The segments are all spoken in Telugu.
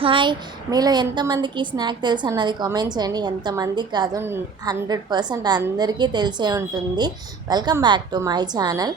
హాయ్, మీలో ఎంతమందికి ఈ స్నాక్ తెలుసు అన్నది కామెంట్ చేయండి. ఎంతమందికి కాదు, 100% అందరికీ తెలిసే ఉంటుంది. Welcome back to my channel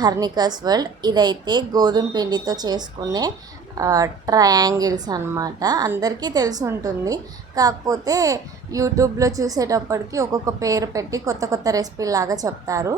Harnika's world. ఇదైతే గోధుమ పిండితో చేసుకునే ట్రయాంగిల్స్ అన్నమాట. అందరికీ తెలిసి ఉంటుంది. కాకపోతే యూట్యూబ్లో చూసేటప్పటికి ఒక్కొక్క పేరు పెట్టి కొత్త కొత్త రెసిపీ లాగా చెప్తారు.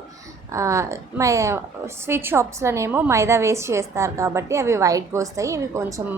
స్వీట్ షాప్స్లోనేమో మైదా వేస్ట్ చేస్తారు కాబట్టి అవి వైట్గా వస్తాయి. ఇవి కొంచెం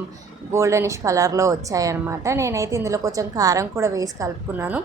గోల్డెనిష్ కలర్లో వచ్చాయన్నమాట. నేనైతే ఇందులో కొంచెం కారం కూడా వేసి కలుపుకున్నాను.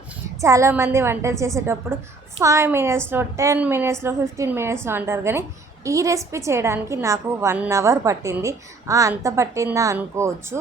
చాలామంది వంటలు చేసేటప్పుడు 5 మినిట్స్లో, 10 మినిట్స్లో, 15 మినిట్స్లో అంటారు, కానీ ఈ రెసిపీ చేయడానికి నాకు 1 అవర్ పట్టింది. అంత పట్టిందా అనుకోవచ్చు.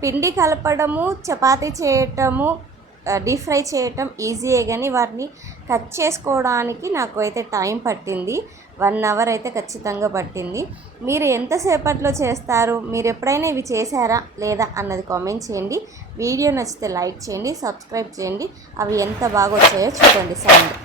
పిండి కలపడము, చపాతీ చేయటము, డీప్ ఫ్రై చేయటం ఈజీయే, కానీ వాటిని కట్ చేసుకోవడానికి నాకు అయితే టైం పట్టింది. 1 అవర్ అయితే ఖచ్చితంగా పట్టింది. మీరు ఎంతసేపట్లో చేస్తారు? మీరు ఎప్పుడైనా ఇవి చేశారా లేదా అన్నది కామెంట్ చేయండి. వీడియో నచ్చితే లైక్ చేయండి, సబ్స్క్రైబ్ చేయండి. అవి ఎంత బాగా వచ్చాయో చూడండి. సౌండ్